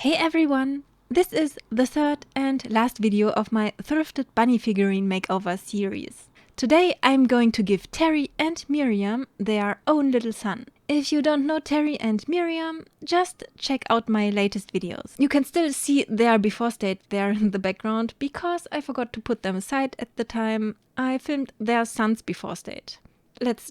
Hey everyone! This is the third and last video of my thrifted bunny figurine makeover series. Today I'm going to give Terry and Miriam their own little son. If you don't know Terry and Miriam, just check out my latest videos. You can still see their before state there in the background because I forgot to put them aside at the time I filmed their son's before state. Let's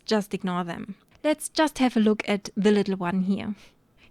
just ignore them. Let's just have a look at the little one here.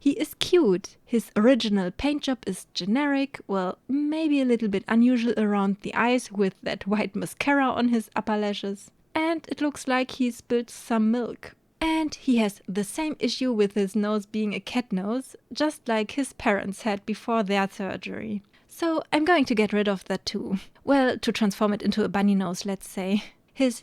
He is cute. His original paint job is generic, well, maybe a little bit unusual around the eyes with that white mascara on his upper lashes. And it looks like he spilled some milk. And he has the same issue with his nose being a cat nose, just like his parents had before their surgery. So I'm going to get rid of that too. Well, to transform it into a bunny nose, let's say. His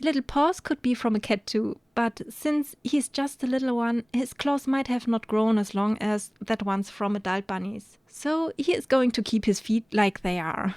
little paws could be from a cat too, but since he's just a little one, his claws might have not grown as long as that ones from adult bunnies. So he is going to keep his feet like they are.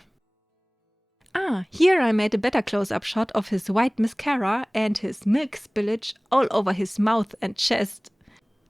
Here I made a better close-up shot of his white mascara and his milk spillage all over his mouth and chest.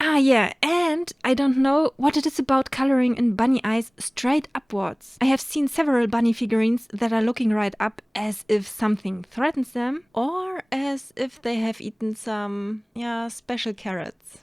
Yeah, and I don't know what it is about coloring in bunny eyes straight upwards. I have seen several bunny figurines that are looking right up as if something threatens them or as if they have eaten some, special carrots.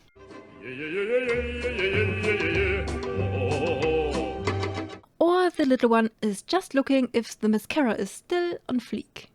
Or the little one is just looking if the mascara is still on fleek.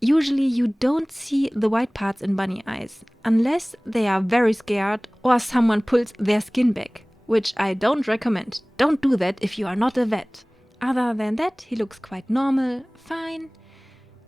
Usually you don't see the white parts in bunny eyes, unless they are very scared or someone pulls their skin back, which I don't recommend. Don't do that if you are not a vet. Other than that, he looks quite normal, fine,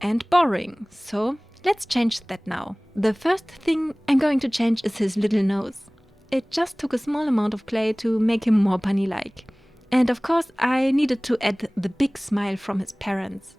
and boring. So let's change that now. The first thing I'm going to change is his little nose. It just took a small amount of clay to make him more bunny-like. And of course I needed to add the big smile from his parents.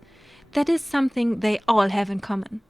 That is something they all have in common.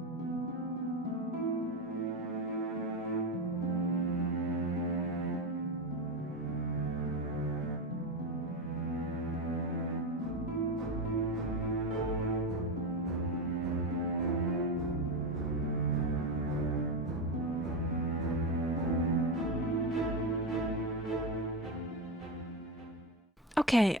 Okay,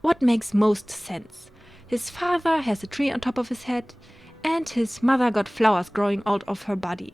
what makes most sense? His father has a tree on top of his head, and his mother got flowers growing out of her body.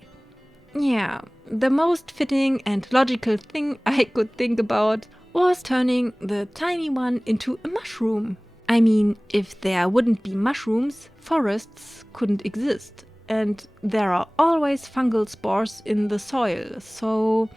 Yeah, the most fitting and logical thing I could think about was turning the tiny one into a mushroom. I mean, if there wouldn't be mushrooms, forests couldn't exist. And there are always fungal spores in the soil, so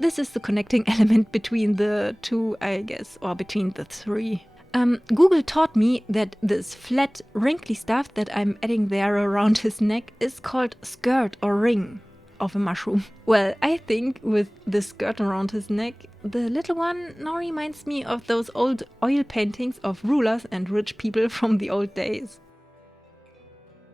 this is the connecting element between the two, I guess, or between the three. Google taught me that this flat, wrinkly stuff that I'm adding there around his neck is called skirt or ring of a mushroom. Well, I think with the skirt around his neck, the little one now reminds me of those old oil paintings of rulers and rich people from the old days.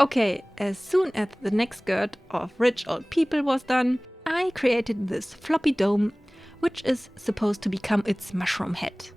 Okay, as soon as the neck skirt of rich old people was done, I created this floppy dome, which is supposed to become its mushroom head.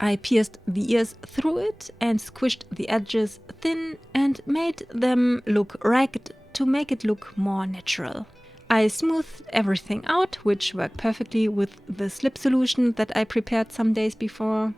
I pierced the ears through it and squished the edges thin and made them look ragged to make it look more natural. I smoothed everything out, which worked perfectly with the slip solution that I prepared some days before,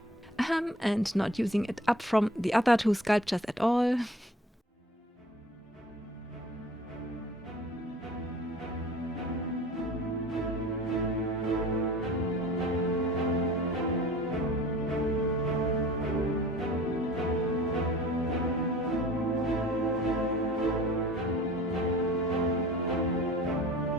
and not using it up from the other two sculptures at all.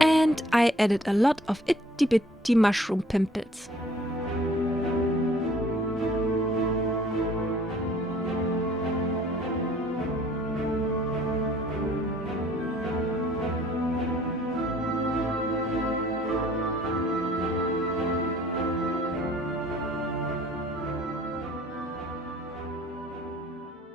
And I added a lot of itty bitty mushroom pimples.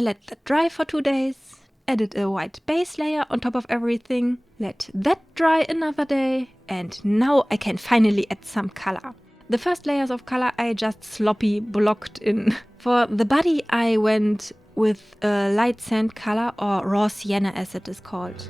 I let that dry for 2 days, added a white base layer on top of everything, let that dry another day, and now I can finally add some color. The first layers of color I just sloppy blocked in. For the body I went with a light sand color, or raw sienna as it is called.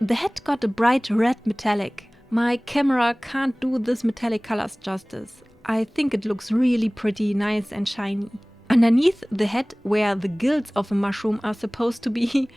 The head got a bright red metallic. My camera can't do this metallic colors justice. I think it looks really pretty, nice and shiny. Underneath the head, where the gills of a mushroom are supposed to be,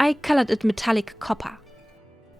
I colored it metallic copper.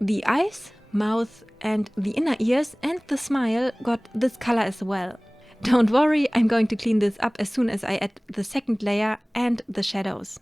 The eyes, mouth and the inner ears and the smile got this color as well. Don't worry, I'm going to clean this up as soon as I add the second layer and the shadows.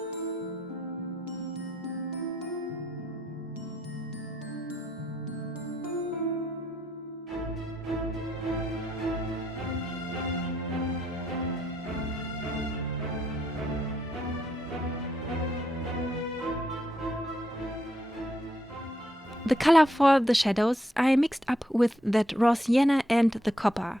The color for the shadows I mixed up with that raw sienna and the copper.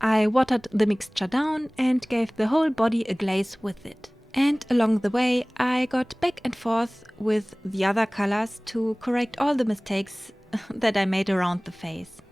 I watered the mixture down and gave the whole body a glaze with it. And along the way I got back and forth with the other colors to correct all the mistakes that I made around the face.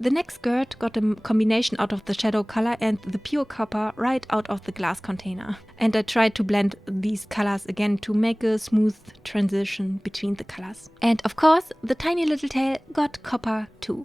The neck skirt got a combination out of the shadow color and the pure copper right out of the glass container. And I tried to blend these colors again to make a smooth transition between the colors. And of course, the tiny little tail got copper too.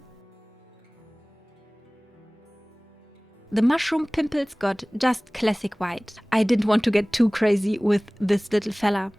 The mushroom pimples got just classic white. I didn't want to get too crazy with this little fella.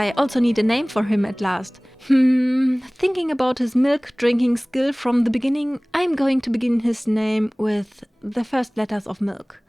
I also need a name for him at last. Thinking about his milk drinking skill from the beginning, I'm going to begin his name with the first letters of milk.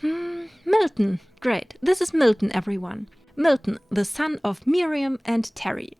Milton. Great. This is Milton, everyone. Milton, the son of Miriam and Terry.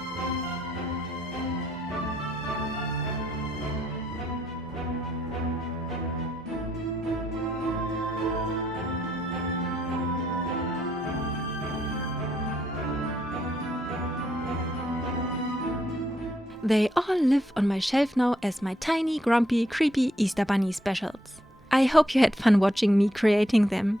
They all live on my shelf now as my tiny, grumpy, creepy Easter Bunny specials. I hope you had fun watching me creating them.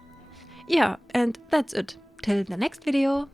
Yeah, and that's it. Till the next video.